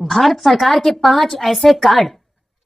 भारत सरकार के 5 ऐसे कार्ड,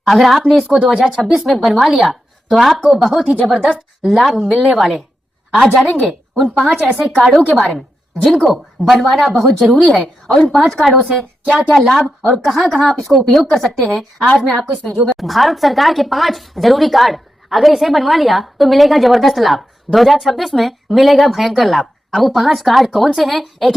अगर आपने इसको 2026 में बनवा लिया तो आपको बहुत ही जबरदस्त लाभ मिलने वाले हैं। आज जानेंगे उन 5 ऐसे कार्डों के बारे में जिनको बनवाना बहुत जरूरी है और उन 5 कार्डों से क्या क्या लाभ और कहां कहां आप इसको उपयोग कर सकते हैं। आज मैं आपको इस वीडियो में भारत सरकार के 5 जरूरी कार्ड, अगर इसे बनवा लिया तो मिलेगा जबरदस्त लाभ, 2026 में मिलेगा भयंकर लाभ। अब वो 5 कार्ड कौन से हैं, एक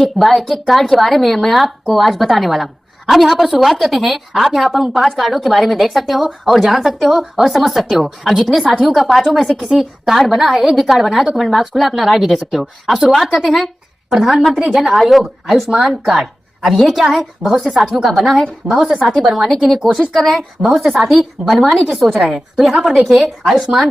एक कार्ड के बारे में मैं आपको आज बताने वाला हूँ। अब यहाँ पर शुरुआत करते हैं। आप यहाँ पर उन 5 कार्डों के बारे में देख सकते हो और जान सकते हो और समझ सकते हो। अब जितने साथियों का 5 में से किसी कार्ड बना है, एक भी कार्ड बना है, तो कमेंट बॉक्स खुला, अपना राय भी दे सकते हो। अब शुरुआत करते हैं प्रधानमंत्री जन आयोग आयुष्मान कार्ड। अब ये क्या है? बहुत से साथियों का बना है, बहुत से साथी बनवाने के लिए कोशिश कर रहे हैं, बहुत से साथी बनवाने की सोच रहे हैं। तो यहाँ पर देखिए आयुष्मान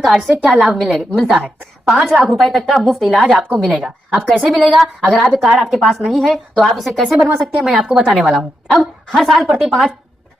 कार्ड से क्या लाभ मिलता है। 5 लाख रुपए तक का मुफ्त इलाज आपको मिलेगा। अब कैसे मिलेगा? अगर आप कार्ड आपके पास नहीं है तो आप इसे कैसे बनवा सकते हैं, मैं आपको बताने वाला हूँ। अब हर साल प्रति 5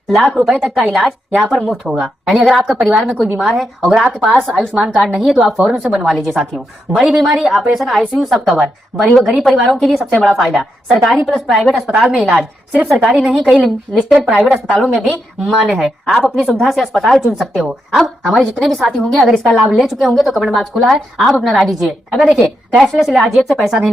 लाख रुपए तक का इलाज यहाँ पर मुफ्त होगा। यानी अगर आपका परिवार में कोई बीमार है, अगर आपके पास आयुष्मान कार्ड नहीं है तो आप फौरन उसे बनवा लीजिए साथियों। बड़ी बीमारी, ऑपरेशन, आईसीयू सब कवर। गरीब परिवारों के लिए सबसे बड़ा फायदा, सरकारी प्लस प्राइवेट अस्पताल में इलाज। सिर्फ सरकारी नहीं, कई लिस्टेड प्राइवेट अस्पतालों में भी मान्य है। आप अपनी सुविधा से अस्पताल चुन सकते हो। अब हमारे जितने भी साथी होंगे अगर इसका लाभ ले चुके होंगे तो कमेंट बॉक्स खुला है, आप अपना राय दीजिए। अगर देखिए कैशलेस इलाज, जेब से पैसा नहीं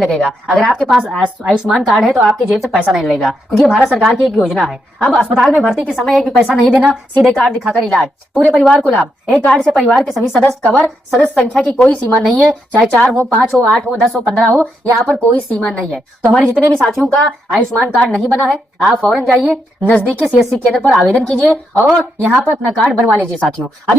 लगेगा। अगर आपके पास आयुष्मान कार्ड है तो आपकी जेब से पैसा नहीं लगेगा, क्योंकि भारत सरकार की एक योजना है। अब अस्पताल में भर्ती के समय एक भी पैसा नहीं देना, सीधे कार्ड दिखाकर इलाज, पूरे परिवार को लाभ। एक कार्ड से परिवार के सभी सदस्य कवर। सदस्य संख्या की कोई सीमा नहीं है, चाहे 4 हो, 5 हो, 8 हो, 10 हो, 15 हो, यहाँ पर कोई सीमा नहीं है। तो हमारे जितने भी साथियों का आयुष्मान कार्ड नहीं बना है, आप फौरन जाइए नजदीकी सीएससी केंद्र पर आवेदन कीजिए और यहाँ पर अपना कार्ड बनवा लीजिए साथियों। अब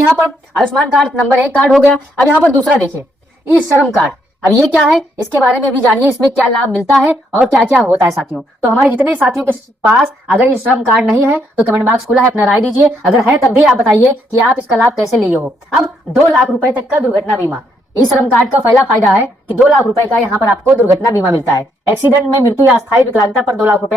यहाँ पर आयुष्मान कार्ड नंबर 1 कार्ड हो गया। अब यहाँ पर दूसरा देखिए, ई श्रम कार्ड। अब ये क्या है, इसके बारे में भी जानिए, इसमें क्या लाभ मिलता है और क्या क्या होता है साथियों। तो हमारे जितने साथियों के पास अगर ये श्रम कार्ड नहीं है तो कमेंट बॉक्स खुला है, अपना राय दीजिए। अगर है तब भी आप बताइए कि आप इसका लाभ कैसे लिए हो। अब 2 लाख रुपए तक का दुर्घटना बीमा। इस श्रम कार्ड का पहला फायदा है कि 2 लाख रुपए का यहाँ पर आपको दुर्घटना बीमा मिलता है। एक्सीडेंट में मृत्यु या अस्थायी विकलांगता पर 2 लाख रुपए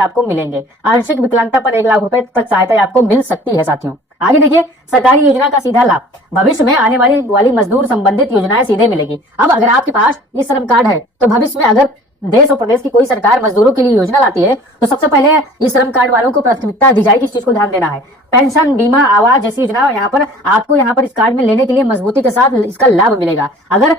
आपको मिलेंगे। आंशिक विकलांगता पर 1 लाख रुपए तक सहायता आपको मिल सकती है साथियों। आगे देखिए सरकारी योजना का सीधा लाभ, भविष्य में आने वाली मजदूर संबंधित योजनाएं सीधे मिलेगी। अब अगर आपके पास ये श्रम कार्ड है तो भविष्य में अगर देश और प्रदेश की कोई सरकार मजदूरों के लिए योजना लाती है तो सबसे पहले इस श्रम कार्ड वालों को प्राथमिकता दी जाएगी। इस चीज को ध्यान देना है। पेंशन, बीमा, आवास जैसी योजना यहाँ पर आपको यहाँ पर इस कार्ड में लेने के लिए मजबूती के साथ इसका लाभ मिलेगा। अगर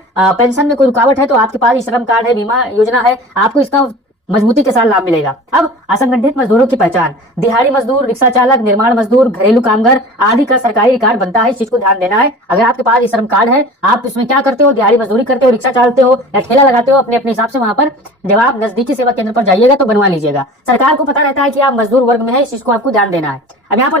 पेंशन में कोई रुकावट है तो आपके पास श्रम कार्ड है, बीमा योजना है, आपको इसका मजबूती के साथ लाभ मिलेगा। अब असंगठित मजदूरों की पहचान, दिहाड़ी मजदूर, रिक्शा चालक, निर्माण मजदूर, घरेलू कामगार आदि का सरकारी रिकॉर्ड बनता है। इस चीज को ध्यान देना है। अगर आपके पास ये श्रम कार्ड है, आप इसमें क्या करते हो, दिहाड़ी मजदूरी करते हो, रिक्शा चलाते हो या ठेला लगाते हो, अपने अपने हिसाब से वहां पर जब आप नजदीकी सेवा केंद्र पर जाइएगा तो बनवा लीजिएगा। सरकार को पता रहता है कि आप मजदूर वर्ग में है, इस चीज को आपको ध्यान देना है। अब यहाँ पर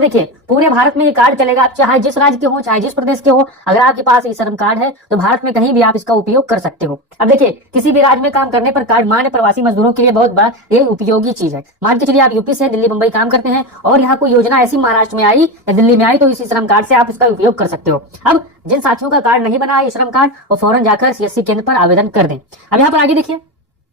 देखिए पूरे भारत में ये कार्ड चलेगा, चाहे जिस राज्य के हो, चाहे जिस प्रदेश के हो। अगर आपके पास ये श्रम कार्ड है तो भारत में कहीं भी आप इसका उपयोग कर सकते हो। अब देखिए किसी भी राज्य में काम करने पर कार्ड मान्य प्रवासी मजदूरों के लिए बहुत बड़ा ये उपयोगी चीज है। मान के चलिए आप यूपी से दिल्ली, मुंबई काम करते हैं और यहाँ कोई योजना ऐसी महाराष्ट्र में आई या दिल्ली में आई तो इसी श्रम कार्ड से आप इसका उपयोग कर सकते हो। अब जिन साथियों का कार्ड नहीं बना है श्रम कार्ड, वो फौरन जाकर सीएससी केंद्र पर आवेदन कर दें। अब यहाँ पर आगे देखिए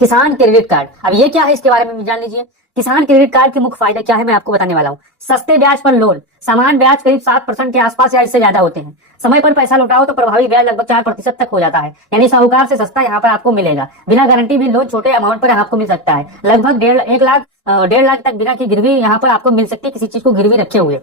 किसान क्रेडिट कार्ड। अब ये क्या है, इसके बारे में भी जान लीजिए। किसान क्रेडिट कार्ड के मुख्य फायदे क्या है, मैं आपको बताने वाला हूँ। सस्ते ब्याज पर लोन, सामान्य ब्याज करीब 7% के आसपास या इससे ज्यादा होते हैं। समय पर पैसा लौटाओ तो प्रभावी ब्याज लगभग 4% तक हो जाता है, यानी साहूकार से सस्ता यहाँ पर आपको मिलेगा। बिना गारंटी भी लोन छोटे अमाउंट पर आपको मिल सकता है। लगभग 1.5 लाख तक बिना की गिरवी यहाँ पर आपको मिल सकती है, किसी चीज को गिरवी रखे हुए।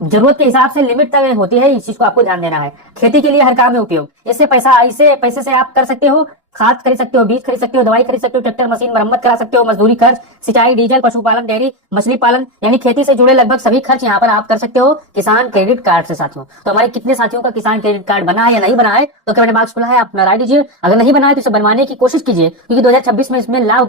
जरूरत के हिसाब से लिमिट तक होती है, इस चीज को आपको ध्यान देना है। खेती के लिए हर काम में उपयोग, इससे पैसे से आप कर सकते हो, खाद खरीद सकते हो, बीज खरीद सकते हो, दवाई खरीद सकते हो, ट्रैक्टर मशीन मरम्मत करा सकते हो, मजदूरी खर्च, सिंचाई, डीजल, पशुपालन, डेयरी, मछली पालन, यानी खेती से जुड़े लगभग सभी खर्च यहाँ पर आप कर सकते हो किसान क्रेडिट कार्ड से साथियों। तो हमारे कितने साथियों का किसान क्रेडिट कार्ड बना है या नहीं बना है तो कमेंट बॉक्स खुला है, आप अपना राय दीजिए। अगर नहीं बना है तो इसे बनवाने की कोशिश कीजिए, क्योंकि 2026 में इसमें लाभ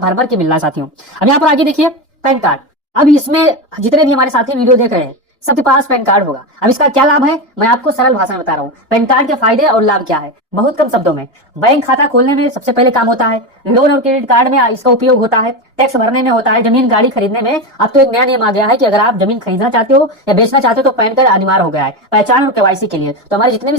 भर भर के मिल रहा है साथियों। अब यहाँ पर आगे देखिए पैन कार्ड। अब इसमें जितने भी हमारे साथी वीडियो देख रहे हैं सबके पास पैन कार्ड होगा। अब इसका क्या लाभ है मैं आपको सरल भाषा में बता रहा हूँ। पैन कार्ड के फायदे और लाभ क्या है, बहुत कम शब्दों में। बैंक खाता खोलने में सबसे पहले काम होता है। लोन और क्रेडिट कार्ड में इसका उपयोग होता है। टैक्स भरने में होता है। जमीन गाड़ी खरीदने में अब तो एक नया नियम आ गया है कि अगर आप जमीन खरीदना चाहते हो या बेचना चाहते हो तो पैन कार्ड अनिवार्य हो गया है, पहचान और केवाईसी के लिए। तो हमारे जितने भी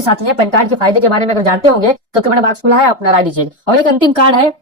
साथी हैं पैन कार्ड के फायदे के बारे में अगर जानते होंगे तो कमेंट बॉक्स खुला है, अपना राय दीजिए। और एक अंतिम कार्ड है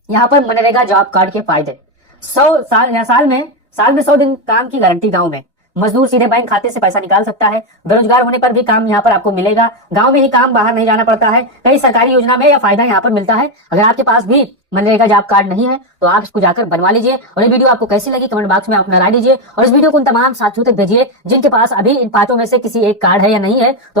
यहाँ पर मनरेगा जॉब कार्ड के फायदे। साल में 100 दिन काम की गारंटी गाँव में, मजदूर सीधे बैंक खाते से पैसा निकाल सकता है। बेरोजगार होने पर भी काम यहाँ पर आपको मिलेगा। गांव में ही काम, बाहर नहीं जाना पड़ता है। कई सरकारी योजना में यह फायदा यहाँ पर मिलता है। अगर आपके पास भी मनरेगा जॉब कार्ड नहीं है तो आप इसको जाकर बनवा लीजिए। और ये वीडियो आपको कैसी लगी कमेंट बॉक्स में आप अपना राय दीजिए और इस वीडियो को उन तमाम साथियों तक भेजिए जिनके पास अभी इन पांचों में से किसी एक कार्ड है या नहीं है, तो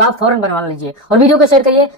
आप फौरन बनवा लीजिए और वीडियो को शेयर करिए।